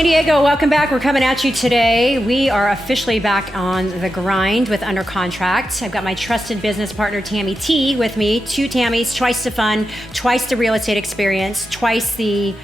San Diego, welcome back. We're coming at you today. We are officially back on the grind with Under Contract. I've got my trusted business partner, Tammy T, with me. Two Tammys, twice the fun, twice the real estate experience, twice the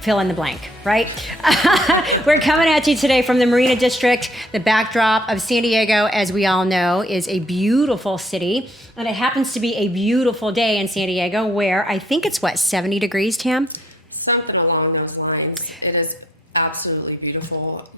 fill in the blank, right? We're coming at you today from the Marina District. The backdrop of San Diego, as we all know, is a beautiful city. And it happens to be a beautiful day in San Diego where I think it's, 70 degrees, Tam? Something along those lines. It is absolutely beautiful.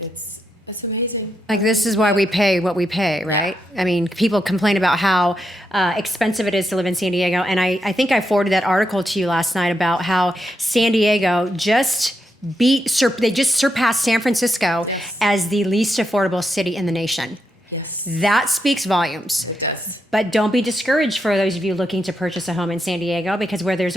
It's amazing. Like, this is why we pay what we pay, right? Yeah. I mean, people complain about how expensive it is to live in San Diego. And I think I forwarded that article to you last night about how San Diego they just surpassed San Francisco as the least affordable city in the nation. Yes. That speaks volumes. It does. But don't be discouraged for those of you looking to purchase a home in San Diego, because where there's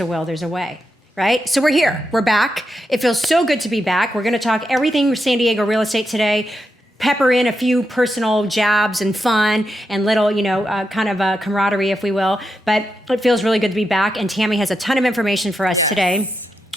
a will, there's a way. Right? So we're here. We're back. It feels so good to be back. We're going to talk everything San Diego real estate today, pepper in a few personal jabs and fun and little, kind of a camaraderie, if we will. But it feels really good to be back. And Tammy has a ton of information for us today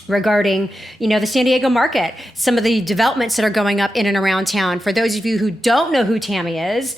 regarding, the San Diego market, some of the developments that are going up in and around town. For those of you who don't know who Tammy is,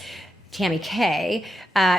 Tammy K.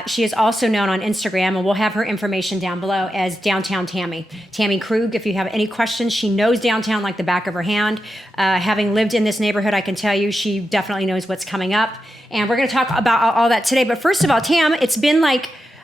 She is also known on Instagram, and we'll have her information down below as Downtown Tammy. Tammy Krug, if you have any questions, she knows downtown like the back of her hand. Having lived in this neighborhood, I can tell you she definitely knows what's coming up. And we're going to talk about all that today. But first of all, Tam, it's been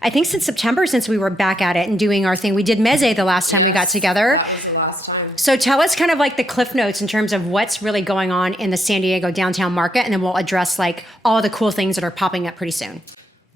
I think since September since we were back at it and doing our thing. We did Meze the last time we got together. That was the last time. So tell us kind of the cliff notes in terms of what's really going on in the San Diego downtown market, and then we'll address all the cool things that are popping up pretty soon.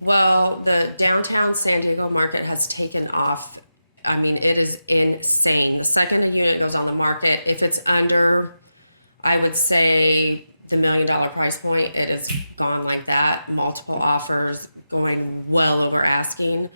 Well, the downtown San Diego market has taken off. I mean, it is insane. The second a unit goes on the market, if it's under, I would say, the $1 million price point, it has gone like that. Multiple offers, going well over asking.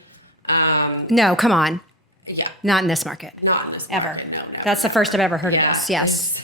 No, come on. Yeah. Not in this market. Not in this ever. market. No. That's the first I've ever heard of this. Yes.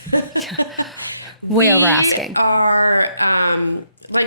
Way over asking. We are,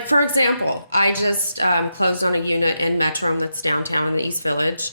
for example, I just closed on a unit in Metro that's downtown in the East Village.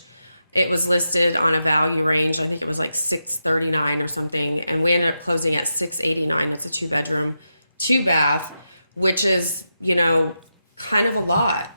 It was listed on a value range. I think it was $639 or something, and we ended up closing at $689. It's a 2-bedroom, 2-bath, which is kind of a lot.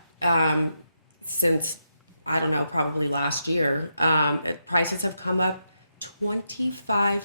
Since, I don't know, probably last year, prices have come up 25%.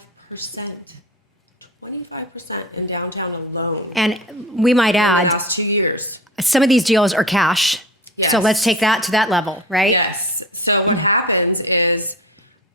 25% in downtown alone. And we might add, in the last 2 years. Some of these deals are cash. Yes. So let's take that to that level, right? Yes. So what happens is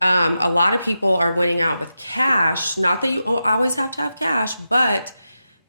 a lot of people are winning out with cash. Not that you always have to have cash, but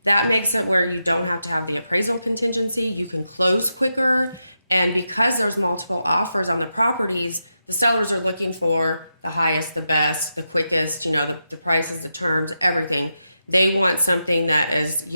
that makes it where you don't have to have the appraisal contingency. You can close quicker. And because there's multiple offers on the properties, the sellers are looking for the highest, the best, the quickest, the prices, the terms, everything. They want something that is,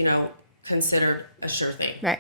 considered a sure thing. Right.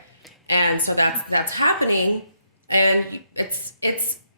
And so that's happening. And it's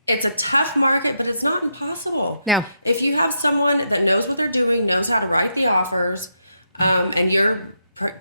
a tough market, but it's not impossible. No. If you have someone that knows what they're doing, knows how to write the offers, and you're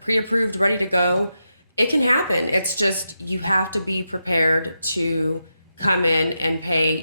pre-approved, ready to go, it can happen. It's just you have to be prepared to come in and pay,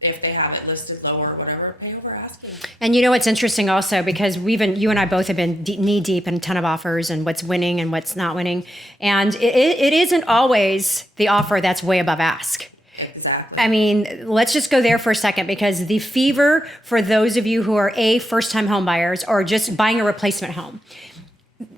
if they have it listed lower or whatever, pay over asking. And it's interesting also because you and I both have been knee deep in a ton of offers and what's winning and what's not winning. And it isn't always the offer that's way above ask. Exactly. I mean, let's just go there for a second, because the fever for those of you who are first-time home buyers or just buying a replacement home,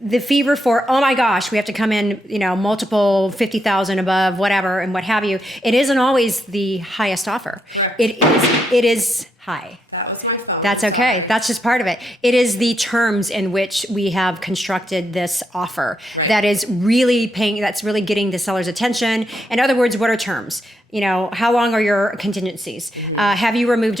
the fever for, oh my gosh, we have to come in, multiple 50,000 above, whatever, and what have you. It isn't always the highest offer. Correct. It is high. That was my phone. That's okay. That's just part of it. It is the terms in which we have constructed this offer that is really that's really getting the seller's attention. In other words, what are terms? How long are your contingencies? Mm-hmm. Have you removed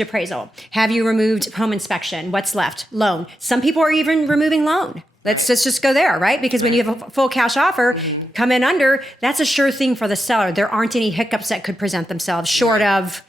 appraisal? Have you removed home inspection? What's left? Loan. Some people are even removing loan. Let's just go there, right? Because when you have a full cash offer, come in under, that's a sure thing for the seller. There aren't any hiccups that could present themselves short of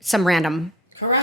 some random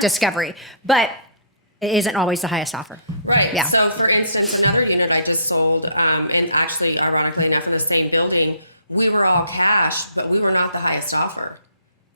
discovery. But it isn't always the highest offer. Right. Yeah. So, for instance, another unit I just sold, and actually, ironically enough, in the same building, we were all cash, but we were not the highest offer.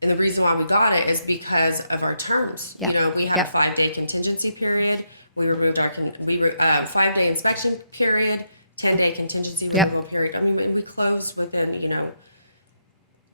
And the reason why we got it is because of our terms. Yep. We have a 5-day contingency period. We removed our 5-day inspection period, 10-day contingency Yep. removal period. I mean, we closed within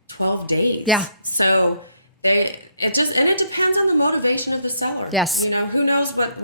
12 days. Yeah. So it depends on the motivation of the seller. Yes. Who knows what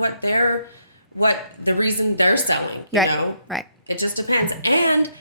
the reason they're selling. Right. Right. It just depends. And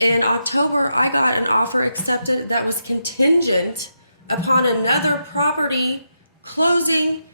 in October, I got an offer accepted that was contingent upon another property closing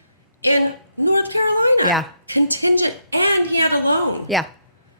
in North Carolina. Yeah. Contingent, and he had a loan. Yeah.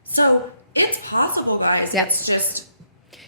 So it's possible, guys. Yep. It's just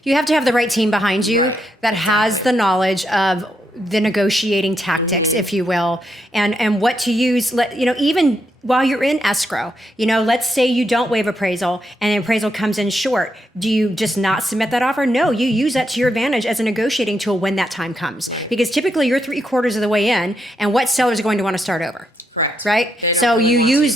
You have to have the right team behind you Right. that has the knowledge of the negotiating tactics, if you will, and what to use. Even while you're in escrow, let's say you don't waive appraisal and the appraisal comes in short. Do you just not submit that offer? No, you use that to your advantage as a negotiating tool when that time comes, because typically you're 3/4 of the way in, and what seller is going to want to start over? correct. Right? They don't So really you want use to.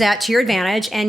that to your advantage, and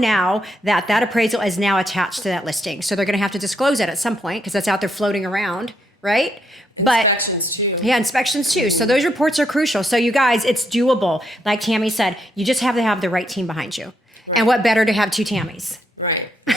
now that appraisal is now attached to that listing. So they're going to have to disclose it at some point because that's out there floating around, right? Inspections too. Yeah, inspections too. So those reports are crucial. So you guys, it's doable. Like Tammy said, you just have to have the right team behind you. Right. And what better to have two Tammys? Right. And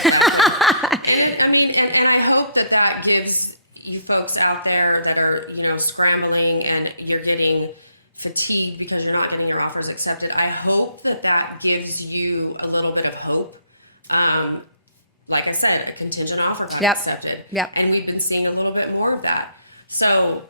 I hope that gives you folks out there that are, scrambling and you're getting fatigued because you're not getting your offers accepted. I hope that gives you a little bit of hope. Like I said, a contingent offer got Yep. accepted. Yep. And we've been seeing a little bit more of that. So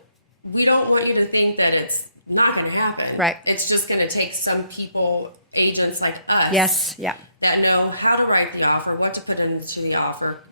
we don't want you to think that it's not going to happen. Right. It's just going to take some people, agents like us, Yes. Yeah. that know how to write the offer, what to put into the offer.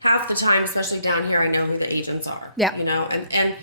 Half the time, especially down here, I know who the agents are. Yeah. And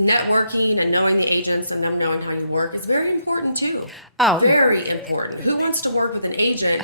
networking and knowing the agents and them knowing how you work is very important too. Oh. Very important. Who wants to work with an agent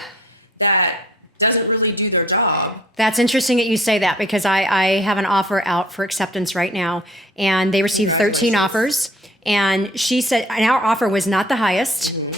that doesn't really do their job? That's interesting that you say that, because I have an offer out for acceptance right now, and they received 13 offers. And she said, and our offer was not the highest. Mm-hmm.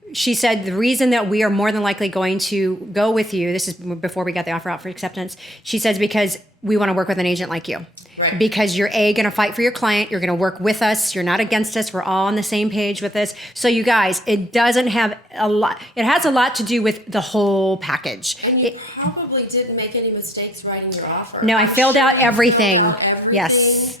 She said the reason that we are more than likely going to go with you, this is before we got the offer out for acceptance, she says because we want to work with an agent like you. Right. Because you're going to fight for your client, you're going to work with us, you're not against us, we're all on the same page with this. So you guys, it doesn't have a lot, it has a lot to do with the whole package. And you probably didn't make any mistakes writing your offer. No, I I'm filled sure out you everything. filled out everything. Yes.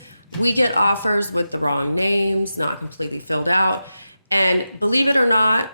We get offers with the wrong names, not completely filled out. And believe it or not,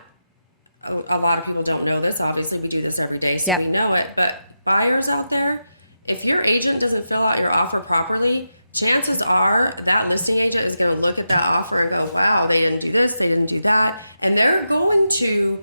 a lot of people don't know this. Obviously, we do this every day, so Yep. we know it. But buyers out there, if your agent doesn't fill out your offer properly, chances are that listing agent is going to look at that offer and go, wow, they didn't do this, they didn't do that. And they're going to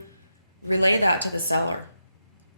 relay that to the seller.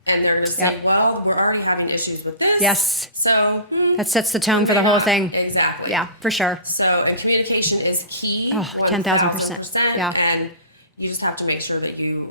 And they're going to say, Yep. well, we're already having issues with this. Yes. So, That sets the tone for the whole thing. Exactly. Yeah, for sure. So, and communication is key. Oh, 10,000%. Yeah. And you just have to make sure that your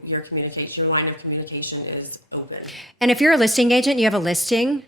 line of communication is open. And if you're a listing agent, you have a listing,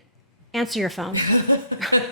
answer your phone.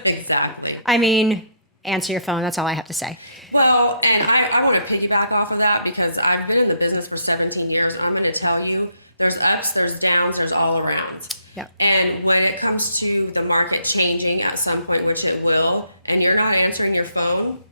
Exactly. I mean, answer your phone. That's all I have to say. Well, and I want to piggyback off of that because I've been in the business for 17 years. I'm going to tell you, there's ups, there's downs, there's all arounds. Yep. And when it comes to the market changing at some point, which it will, and you're not answering your phone,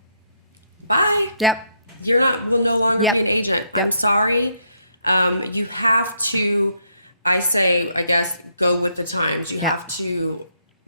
bye. Yep. Will no longer Yep. be an agent. Yep. I'm sorry. You have to, I guess, go with the times. You Yep. have to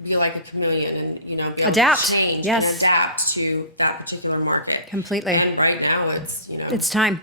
be like a chameleon and, be able Adapt. to change Yes. and adapt to that particular market. Completely. And right now it's, It's time.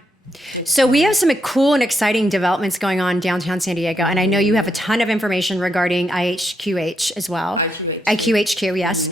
So we have some cool and exciting developments going on downtown San Diego, and I know you have a ton of information regarding IQHQ as well. IQHQ, yes.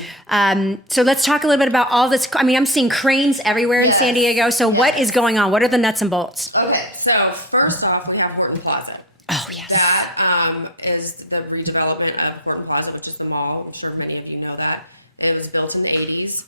So let's talk a little bit about all this. I mean, I'm seeing cranes everywhere in San Yes. Diego. So what is going on? What are the nuts and bolts? Okay, so first off, we have Horton Plaza. Oh, yes. That is the redevelopment of Horton Plaza, which is the mall. I'm sure many of you know that. It was built in the 80s.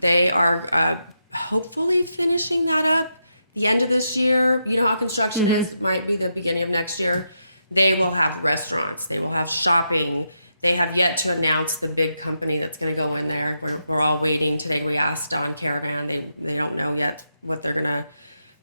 They are hopefully finishing that up the end of this year. You know how construction is, might be the beginning of next year. They will have restaurants, they will have shopping. They have yet to announce the big company that's going to go in there. We're all waiting. Today we asked on Caravan, they don't know yet what they're going to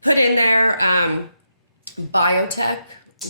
put in there. Biotech.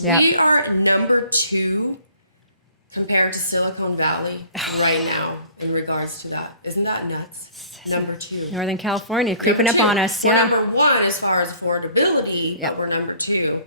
Yep. We are number 2 compared to Silicon Valley right now in regards to that. Isn't that nuts? Number 2. Northern California creeping Number up on 2. us. We're Yeah. number 1 as far as affordability, Yep. but we're number 2.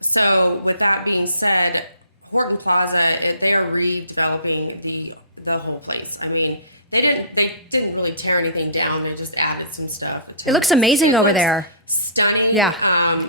So with that being said, Horton Plaza, they're redeveloping the whole place. I mean, they didn't really tear anything down. They just added some stuff. It looks amazing over there. Stunning. Yeah.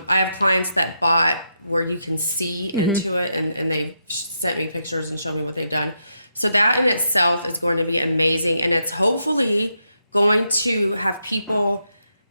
I have clients that bought where you can see Mm-hmm. into it, and they sent me pictures and showed me what they've done. So that in itself is going to be amazing, and it's hopefully going to have people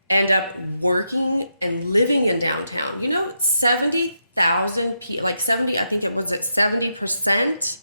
end up working and living in downtown. 70,000 people, like 70, I think it was at 70%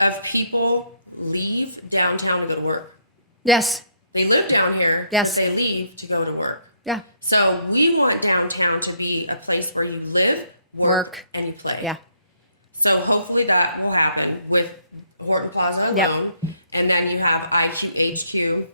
of people leave downtown to go to work. Yes. They live down here, Yes. but they leave to go to work. Yeah. So we want downtown to be a place where you live, Work. and you play. Yeah. So hopefully that will happen with Horton Plaza alone. Yep. And then you have IQHQ,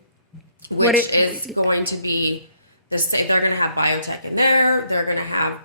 What which is going to be they're going to have biotech in there. They're going to have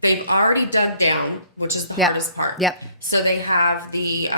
they've already dug down, which is the Yep. hardest part. Yep. So they have the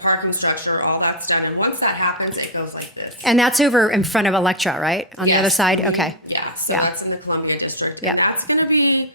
parking structure, all that's done, and once that happens, it goes like this. And that's over in front of Electra, right? On the other Yes. side? Okay. Yeah, so Yeah. that's in the Columbia District. Yep. And that's going to be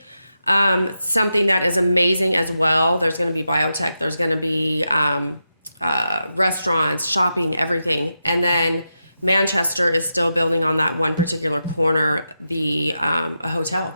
something that is amazing as well. There's going to be biotech, there's going to be restaurants, shopping, everything. And then Manchester is still building on that one particular corner, a hotel.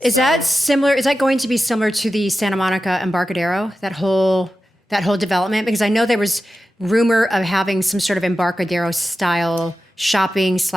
Is that similar? Is that going to be similar to the Santa Monica Embarcadero? That whole development? Because I know there was rumor of having some sort of Embarcadero style shopping /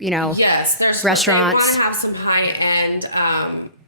Yes, there's restaurants. They want to have some high end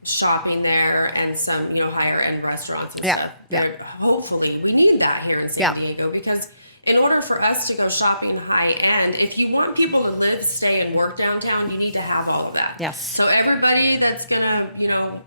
shopping there and some higher end restaurants and Yeah, stuff. yeah. Hopefully, we need that here in San Yeah. Diego because in order for us to go shopping high end, if you want people to live, stay, and work downtown, you need to have all of that. Yes. So everybody that's gonna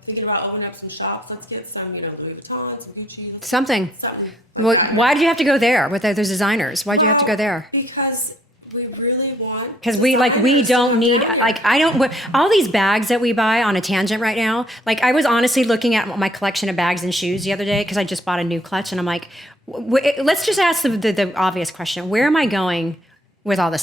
thinking about opening up some shops, let's get some Louis Vuitton, some Gucci, Something. something. Well, that. why did you have to go there with those designers? Why did you have to go there? Because we really want. Because we designers to don't come need, down here. like, I don't, all these bags that we buy on a tangent right now. Like, I was honestly looking at my collection of bags and shoes the other day because I just bought a new clutch, and I'm like, let's just ask the obvious question: where am I going with all this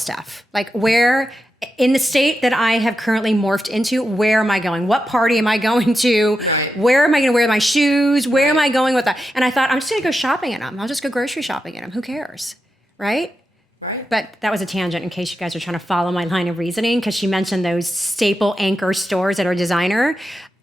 stuff? Like, where in the state that I have currently morphed into, where am I going? What party am I going to? Right. Where am I going to wear my shoes? Where am I going with that? And I thought, I'm just going to go shopping in them. I'll just go grocery shopping in them. Who cares? Right? Right. But that was a tangent in case you guys are trying to follow my line of reasoning, because she mentioned those staple anchor stores that are designer.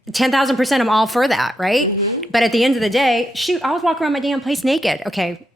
10,000% I'm all for that, right? Mm-hmm. But at the end of the day, shoot, I'll walk around my damn place naked. Okay.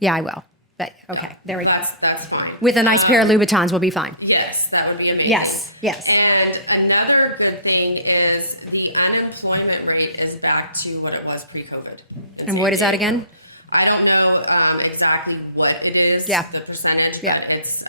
Yeah, I will. But okay, there we go. That's fine. With a nice pair of Louboutins, we'll be fine. Yes, that would be amazing. Yes, yes. And another good thing is the unemployment rate is back to what it was pre-COVID. And what is that again? I don't know exactly what it is, Yeah. the percentage, Yeah. but it's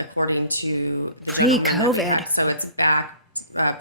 according to the Pre-COVID. government. Yeah, so it's back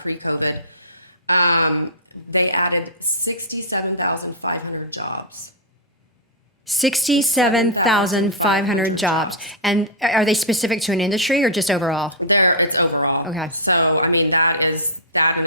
pre-COVID. They added 67,500 jobs. 67,500 jobs. And are they specific to an industry or just overall? It's overall. Okay. So I mean that in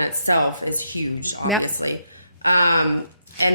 itself is huge, obviously. And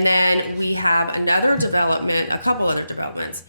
then we have a couple other developments.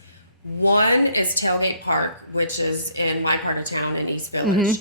One is Tailgate Park, which is in my part of town in East Village.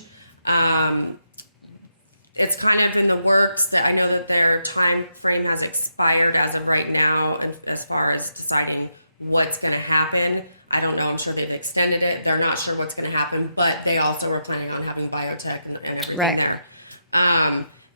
It's kind of in the works. That I know that their time frame has expired as of right now, and as far as deciding what's going to happen. I don't know. I'm sure they've extended it. They're not sure what's going to happen, but they also are planning on having biotech and everything Right. there.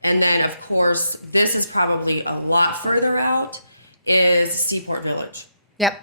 And then, of course, this is probably a lot further out, is Seaport Village. Yep.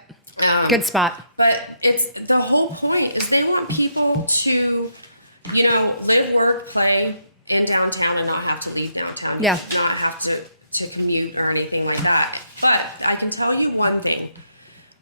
Good spot. But it's the whole point is they want people to, live, work, play in downtown and not have to leave downtown. Yeah. Not have to commute or anything like that. But I can tell you one thing.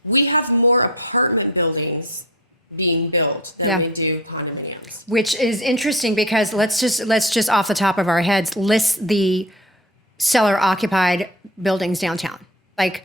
We have more apartment buildings being built than we do condominiums. Which is interesting because let's just off the top of our heads list the seller occupied buildings downtown. Like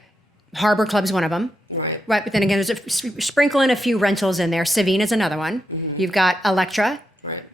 Harbor Club's one of them. Right. Right, but then again, there's sprinkle in a few rentals in there. Savina's another one. You've got Electra.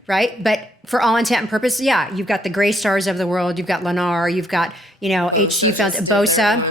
Right. But for all intent and purpose, yeah, you've got the Gray Stars of the world. You've got Lennar. You've got, HG Fountain, Bosa.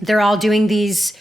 They're all doing these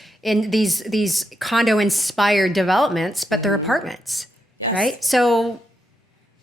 condo inspired developments, but they're apartments. Yes. Right. So.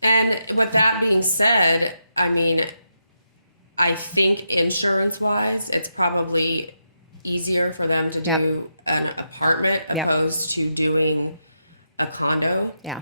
And with that being said, I mean, I think insurance-wise, it's probably easier for them to Yep. do an apartment Yep. opposed to doing a condo. Yeah.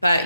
But,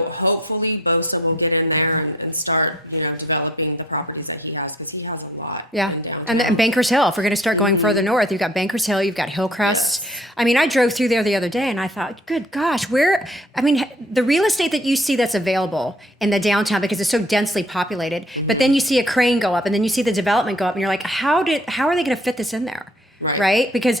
hopefully BOSA will get in there and start, developing the properties that he has, because he has a lot Yeah. in downtown. And Bankers Hill, if we're going to start going further north, you've got Bankers Hill, you've got Hillcrest. Yes. I mean, I drove through there the other day and I thought, good gosh, the real estate that you see that's available in the downtown, because it's so densely populated, but then you see a crane go up and then you see the development go up and you're like, how are they going to fit this in there? Right? Because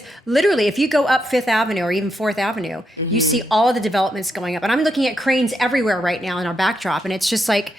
literally, if you go up Fifth Avenue or even Fourth Avenue, you see all of the developments going up. And I'm looking at cranes everywhere right now in our backdrop. And it's just like,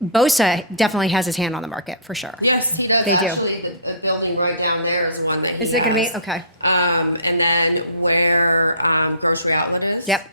BOSA definitely has his hand on the market for sure. Yes, he does. They do. Actually, the building right down there is one that he Is it going to has. be? Okay. And then where Grocery Outlet is. Yep.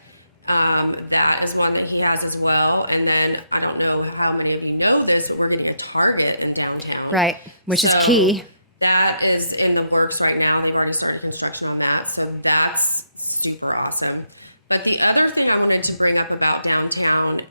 That is one that he has as well. And then I don't know how many of you know this, but we're getting a Target in downtown. Right. Which is So key. That is in the works right now. They've already started construction on that. So that's super awesome. But the other thing I wanted to bring up about downtown,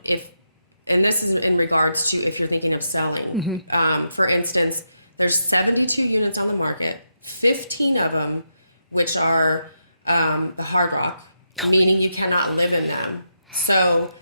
and this is in regards to if you're thinking of selling. For instance, there's 72 units on the market, 15 of them, which are the Hard Rock, meaning you cannot live in them. So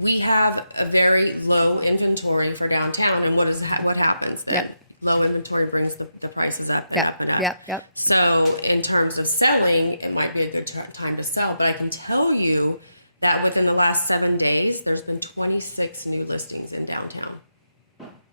we have a very low inventory for downtown, and what happens? Yep. Low inventory brings the prices up and Yep. up and up. Yep. So in terms of selling, it might be a good time to sell, but I can tell you that within the last 7 days, there's been 26 new listings in downtown.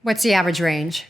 What's the average range?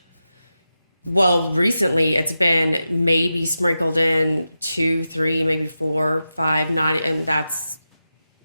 Well, recently it's been maybe sprinkled in 2, 3, maybe 4, 5, and that's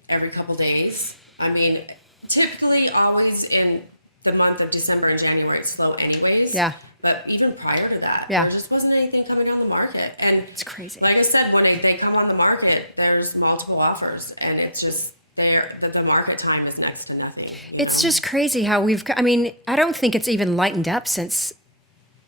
every couple days. I mean, typically always in the month of December and January, it's slow anyways. Yeah. But even prior to that, Yeah. there just wasn't anything coming on the market. And It's crazy. like I said, when they come on the market, there's multiple offers, and it's just that the market time is next to nothing. It's just crazy how I don't think it's even lightened up since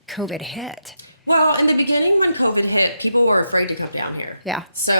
COVID hit. Well, in the beginning when COVID hit, people were afraid to come down here. Yeah. So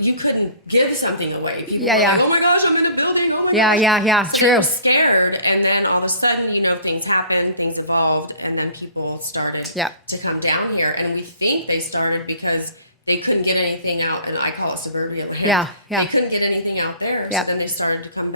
you couldn't give something away. People Yeah, were yeah. like, oh my gosh, I'm in a building. Oh my Yeah, gosh. yeah, So true. they were scared, and then all of a sudden, things happened, things evolved, and then people started Yeah. to come down here. And we think they started because they couldn't get anything out, and I call it suburbia land. Yeah, yeah. They couldn't get anything out there, Yeah. so then they started to come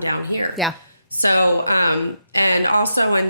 down here. Yeah. So, and also on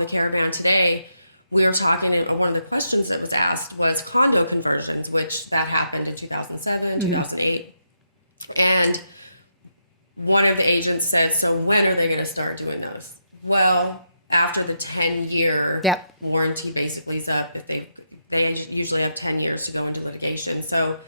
the Caravan today, we were talking, and one of the questions that was asked was condo conversions, which that happened in 2007, 2008. And one of the agents said, so when are they going to start doing those? Well, after the 10-year Yep. warranty basically is up, if they usually have 10 years to go into litigation. So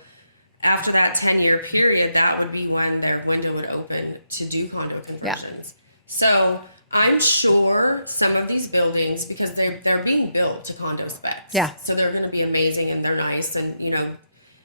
after that 10-year period, that would be when their window would open to do condo conversions. So I'm sure some of these buildings, because they're being built to condo specs. Yeah. So they're going to be amazing and they're nice. And,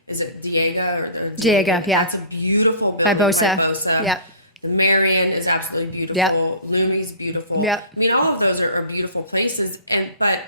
is it Diego or Diego, yeah. That's a beautiful building. By BOSA. BOSA. Yep. The Marion is absolutely beautiful. Yep. Lumi's beautiful. Yep. I mean, all of those are beautiful places. But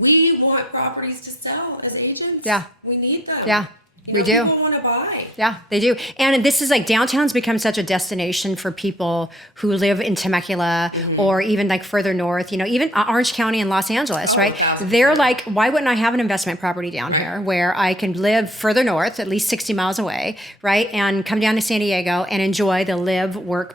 we want properties to sell as agents. Yeah. We need them. Yeah. We do. People want to buy. Yeah, they do. And this is like downtown's become such a destination for people who live in Temecula or even like further north, even Orange County and Los Angeles, right? 1,000%. They're like, why wouldn't I have an investment property down here where I can live further north, at least 60 miles away, right? And come down to San Diego and enjoy the live, work,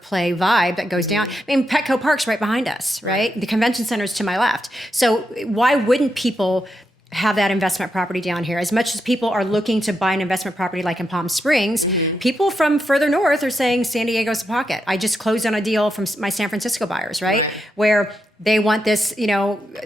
play vibe that goes down. I mean, Petco Park's right behind us, right? The convention center's to my left. So why wouldn't people have that investment property down here? As much as people are looking to buy an investment property like in Palm Springs, people from further north are saying San Diego's a pocket. I just closed on a deal from my San Francisco buyers, right? Where they want this,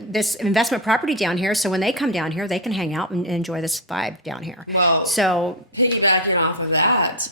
this investment property down here. So when they come down here, they can hang out and enjoy this vibe down here. Well, so piggybacking off of that,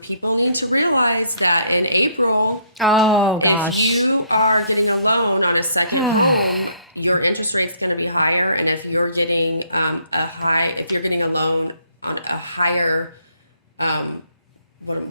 people need to realize that in April, oh gosh, if you are getting a loan on a second home, your interest rate's going to be higher, and if you're getting a loan on a higher,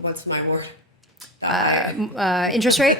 what's my word? interest rate?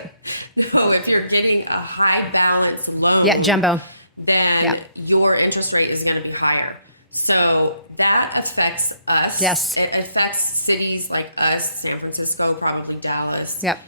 No, if you're getting a high balance loan, Yeah, jumbo. then your interest rate is going to be higher. So that affects us. Yes. It affects cities like us, San Francisco, probably Dallas. Yep.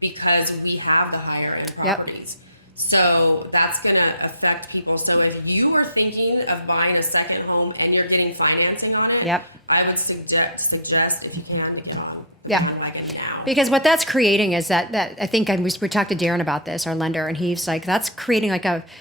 Because we have the higher end Yep. properties. So that's going to affect people. So if you are thinking of buying a second home and you're getting financing on it, Yep. I would suggest if you can to get on the Yeah. bandwagon now. Because what that's creating is that I think we talked to Darren about this, our lender, and he's like, that's creating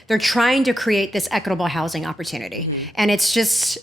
they're trying to create this equitable housing opportunity. Mm-hmm. And it's just,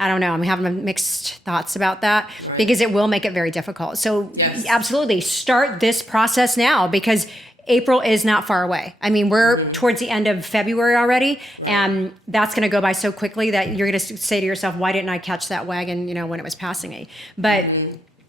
I don't know, I'm having mixed thoughts about that because it will make it very difficult. So absolutely start this process now because April is not far away. I mean, we're towards the end of February already, and that's going to go by so quickly that you're going to say to yourself, why didn't I catch that wagon, when it was passing me? But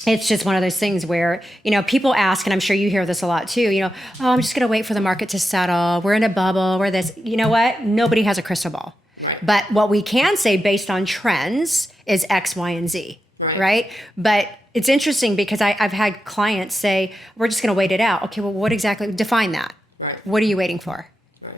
it's just one of those things where, people ask, and I'm sure you hear this a lot too, oh, I'm just going to wait for the market to settle. We're in a bubble. We're this. You know what? Nobody has a crystal ball. Right. But what we can say based on trends is X, Y, and Z. Right? But it's interesting because I've had clients say, we're just going to wait it out. Okay, well, what exactly? Define that. Right. What are you waiting for? Right.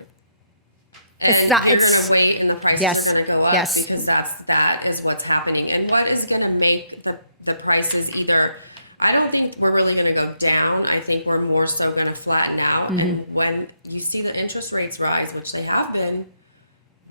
And they're going to wait and the prices are going to go up because that is what's happening. And what is going to make the prices either, I don't think we're really going to go down. I think we're more so going to flatten out. Mm-hmm. And when you see the interest rates rise, which they have been,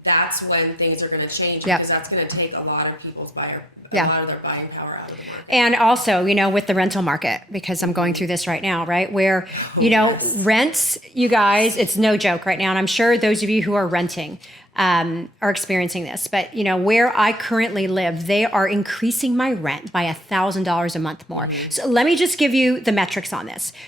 that's when things are going to change because that's going to take a lot of people's a lot of their buying power out of the market. And also, with the rental market, because I'm going through this right now, right? Where, rents, you guys, it's no joke right now. And I'm sure those of you who are renting are experiencing this. But, where I currently live, they are increasing my rent by $1,000 a month more. Mm-hmm. So let me just give you the metrics on this.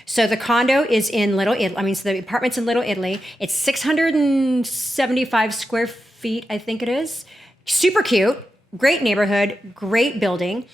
So the condo is in Little Italy. So the apartment's in Little Italy. It's 675 square feet, I think it is. Super cute. Great neighborhood, great building.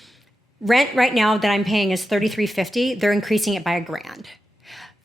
Rent right now that I'm paying is $3,350. They're increasing it by $1,000.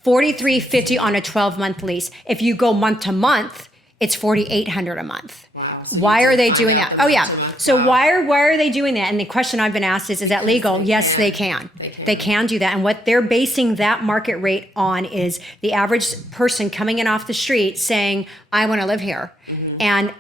$4,350 on a 12-month lease. If you go month to month, it's $4,800 a month. Wow. So why are they doing that? Oh yeah. So why are they doing that? And the question I've been asked is that legal? Yes, they can. They can do that. And what they're basing that market rate on is the average person coming in off the street saying, I want to live here. Mm-hmm. And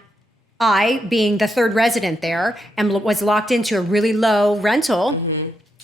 I, being the third resident there, was locked into a really low rental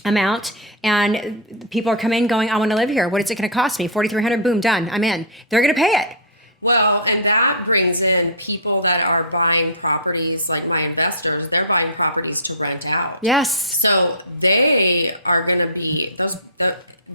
amount, and people are coming going, I want to live here. What is it going to cost me? $4,300, boom, done. I'm in. They're going to pay it. Well, and that brings in people that are buying properties, like my investors, they're buying properties to rent out. Yes. So they are going to be,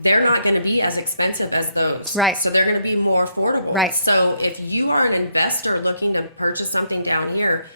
they're not going to be as expensive as those. Right. So they're going to be more affordable. Right. So if you are an investor looking to purchase something down here,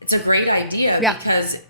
it's a great idea because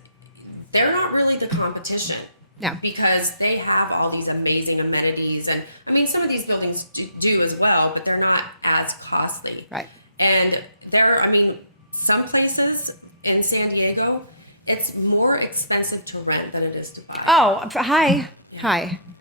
they're not really the competition. Yeah. Because they have all these amazing amenities. And I mean, some of these buildings do as well, but they're not as costly. Right. And some places in San Diego, it's more expensive to rent than it is to buy. Oh, hi.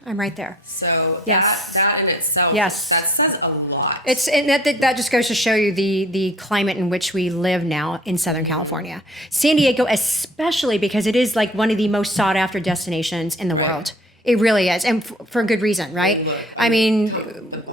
I'm right there. So yes. that in itself, that says a lot. And that just goes to show you the climate in which we live now in Southern California. San Diego, especially because it is like one of the most sought after destinations in the world. It really is. And for good reason, right?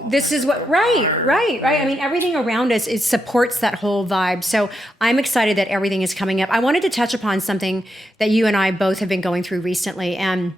This is what, right. I mean, everything around us, it supports that whole vibe. So I'm excited that everything is coming up. I wanted to touch upon something that you and I both have been going through recently. And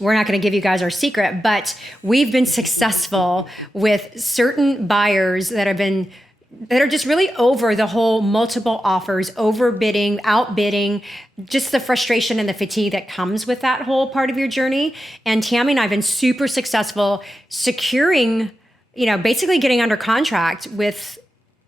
we're not going to give you guys our secret, but we've been successful with certain buyers that are just really over the whole multiple offers, overbidding, outbidding, just the frustration and the fatigue that comes with that whole part of your journey. And Tammy and I have been super successful securing, basically getting under contract with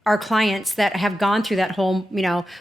our clients that have gone through that whole,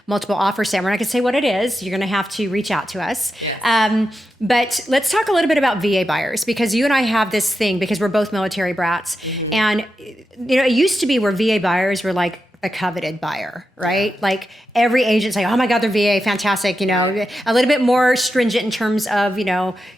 multiple offer set. We're not going to say what it is. You're going to have to reach out to us. Yes. But let's talk a little bit about VA buyers, because you and I have this thing, because we're both military brats. Mm-hmm. And, it used to be where VA buyers were like a coveted buyer, right? Yeah. Like every agent's like, oh my God, they're VA, fantastic. A little bit more stringent in terms of,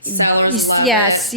sellers love yes.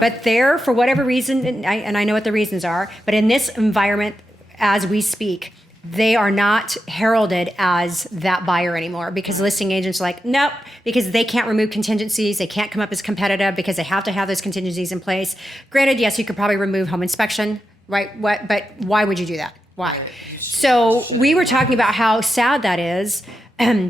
But there, for whatever reason, and I know what the reasons are, but in this environment, as we speak, they are not heralded as that buyer anymore, because listing agents are like, nope, because they can't remove contingencies. They can't come up as competitive because they have to have those contingencies in place. Granted, yes, you could probably remove home inspection, right? But why would you do that? Why? So we were talking about how sad that is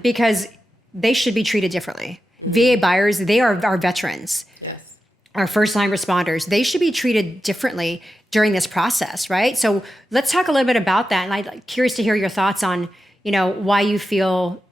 because they should be treated differently. VA buyers, they are our veterans. Yes. our first line responders, they should be treated differently during this process, right? So let's talk a little bit about that. And I'm curious to hear your thoughts on, why you feel,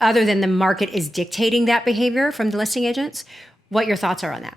other than the market is dictating that behavior from the listing agents, what your thoughts are on that.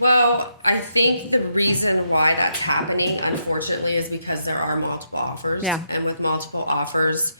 Well, I think the reason why that's happening, unfortunately, is because there are multiple offers. Yeah. And with multiple offers,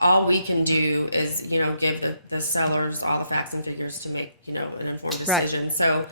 all we can do is, give the sellers all the facts and figures to make, an informed decision. Right. So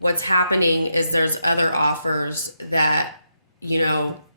what's happening is there's other offers that,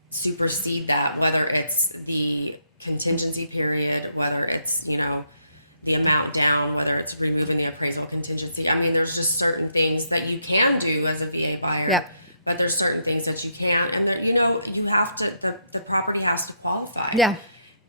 supersede that, whether it's the contingency period, whether it's, the amount down, whether it's removing the appraisal contingency. I mean, there's just certain things that you can do as a VA buyer. Yep. But there's certain things that you can't, and there, you have to, the property has to qualify. Yeah.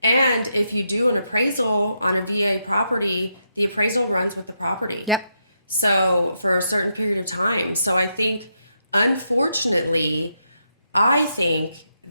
And if you do an appraisal on a VA property, the appraisal runs with the property. Yep. So for a certain period of time. So I think, unfortunately,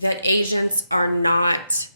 that agents are not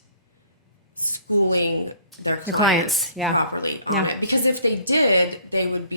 schooling their clients properly on it. Because if they did, it would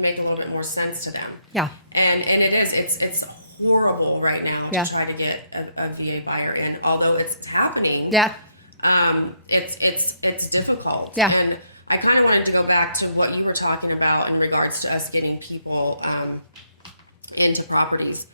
make a little bit more sense to them. Yeah. And it's horrible right now to try to get a VA buyer in, although it's happening. Yeah. It's difficult. Yeah. And I kind of wanted to go back to what you were talking about in regards to us getting people into properties.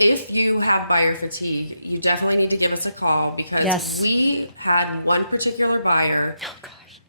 If you have buyer fatigue, you definitely need to give us a call, because we had one particular buyer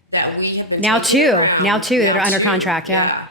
that we have been now two that are under contract. Yeah.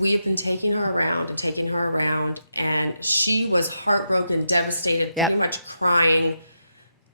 We have been taking her around, and she was heartbroken, devastated, pretty much crying,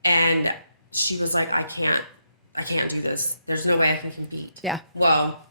and she was like, I can't do this. There's no way I can compete. Yeah. Well,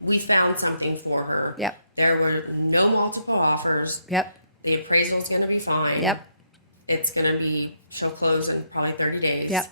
we found something for her. Yep. There were no multiple offers. Yep. The appraisal is going to be fine. Yep. It's going to be, she'll close in probably 30 days. Yep.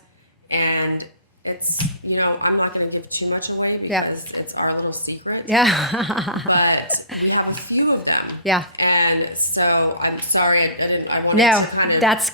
And it's, I'm not going to give too much away because it's our little secret. Yeah. But we have a few of them. Yeah. And so I'm sorry, I wanted to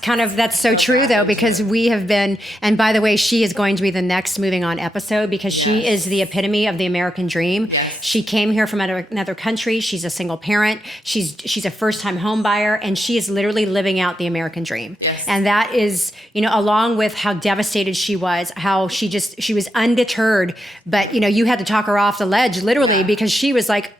kind of. That's so true though, because we have been, and by the way, she is going to be the next moving on episode, because she is the epitome of the American dream. Yes. She came here from another country. She's a single parent. She's a first time home buyer, and she is literally living out the American dream. Yes. And that is, along with how devastated she was, how she was undeterred, but you had to talk her off the ledge literally, because she was like,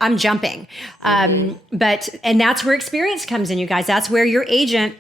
I'm jumping. And that's where experience comes in, you guys. That's where your agent,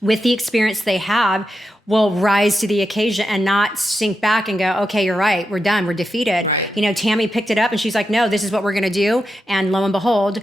with the experience they have, will rise to the occasion and not sink back and go, okay, you're right, we're done, we're defeated. Right. Tammy picked it up and she's like, no, this is what we're going to do. And lo and behold,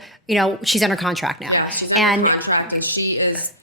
she's under contract now. Yeah, she's under contract, and she is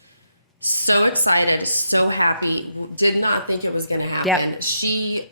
so excited, so happy. Did not think it was going to happen. Yep. She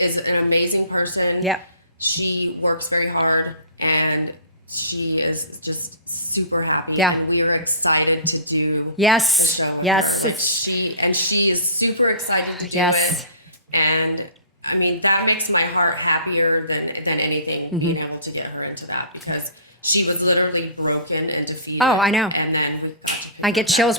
is an amazing person. Yep. She works very hard, and she is just super happy. Yeah. And we are excited to do the show with her. She is super excited to do it. And I mean, that makes my heart happier than anything, being able to get her into that, because she was literally broken and defeated. Oh, I know. And then we got to I get chills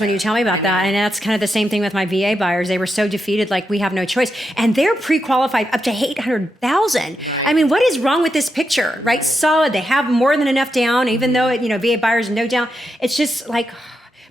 when you tell me about that. And that's kind of the same thing with my VA buyers. They were so defeated, like, we have no choice. And they're pre-qualified up to $800,000. Right. I mean, what is wrong with this picture, right? Solid. They have more than enough down, even though, VA buyers no down. It's just like,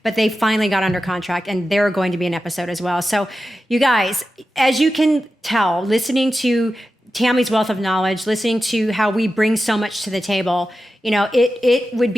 but they finally got under contract, and they're going to be an episode as well. So you guys, as you can tell, listening to Tammy's wealth of knowledge, listening to how we bring so much to the table, it would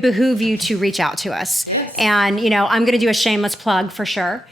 behoove you to reach out to us. Yes. And, I'm going to do a shameless plug for sure,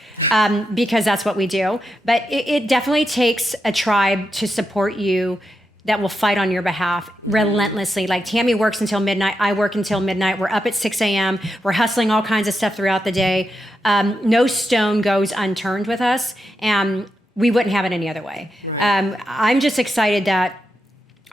because that's what we do. But it definitely takes a tribe to support you that will fight on your behalf relentlessly. Like, Tammy works until midnight. I work until midnight. We're up at 6 a.m. We're hustling all kinds of stuff throughout the day. No stone goes unturned with us. And we wouldn't have it any other way. Right. I'm just excited that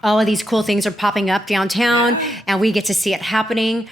all of these cool things are popping up downtown, and we get to see it happening.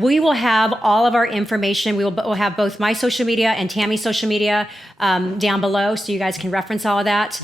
We will have all of our information. We'll have both my social media and Tammy's social media down below, so you guys can reference all of that.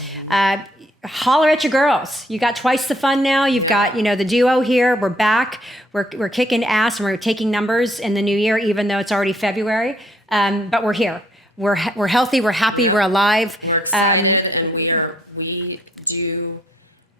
Holler at your girls. You got twice the fun now. You've got, the duo here. We're back. We're kicking ass, and we're taking numbers in the new year, even though it's already February. But we're here. We're healthy. We're happy. We're alive. We're excited, and we do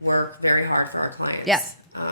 work very hard for our clients. Yeah.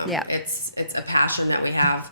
Yeah. It's a passion that we have.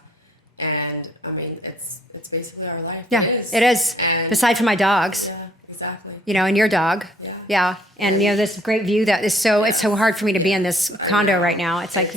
And I mean, it's basically our life. Yeah, it is. And Aside from my dogs, yeah, exactly. you know, and your dog. Yeah. Yeah. And, you know, this great view that is so, it's so hard for me to be in this condo right now. It's like,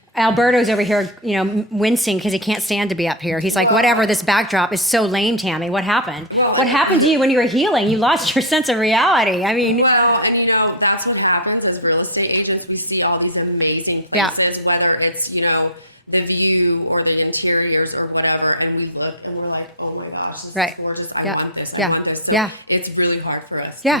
Alberto's over here, you know, wincing because he can't stand to be up here. He's like, whatever, this backdrop is so lame, Tammy. What happened? What happened to you when you were healing? You lost your sense of reality. I mean. Well, and you know, that's what happens as real estate agents. We see all these amazing Yeah. places, whether it's, you know, the view or the interiors or whatever, and we look and we're like, oh my gosh, this Right. is gorgeous. I Yeah. want this. Yeah. I want this. So Yeah. it's really hard for us. Yeah.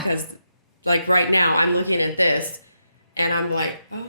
Because like right now, I'm looking at this and I'm like, oh,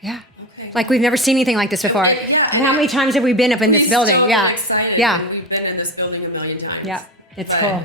Yeah. okay. Like we've never seen anything like this before. Yeah. How many times have we been up in this building? So Yeah. excited. Yeah. And we've been in this building a million times. Yeah. It's But cool.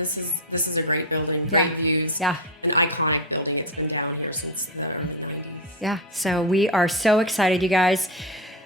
This is a great building, Yeah. great views. Yeah. An iconic building. It's been down here since the early 90s. Yeah. So we are so excited, you guys.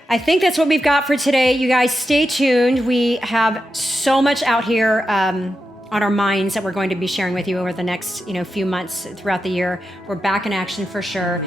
I think that's what we've got for today. You guys stay tuned. We have so much out here on our minds that we're going to be sharing with you over the next, you know, few months throughout the year. We're back in action for sure.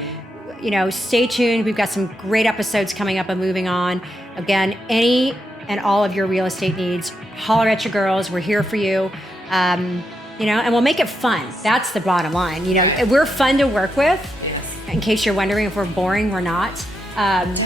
You know, stay tuned. We've got some great episodes coming up and moving on. Again, any and all of your real estate needs, holler at your girls. We're here for you. You know, and we'll make it fun. That's the bottom line. You know, we're fun to work with. Yes. In case you're wondering if we're boring, we're not. Definitely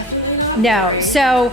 not No. boring. So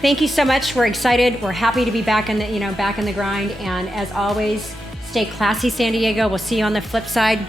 thank you so much. We're excited. We're happy to be back in the, you know, back in the grind. And as always, stay classy, San Diego. We'll see you on the flip side.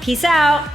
Peace out.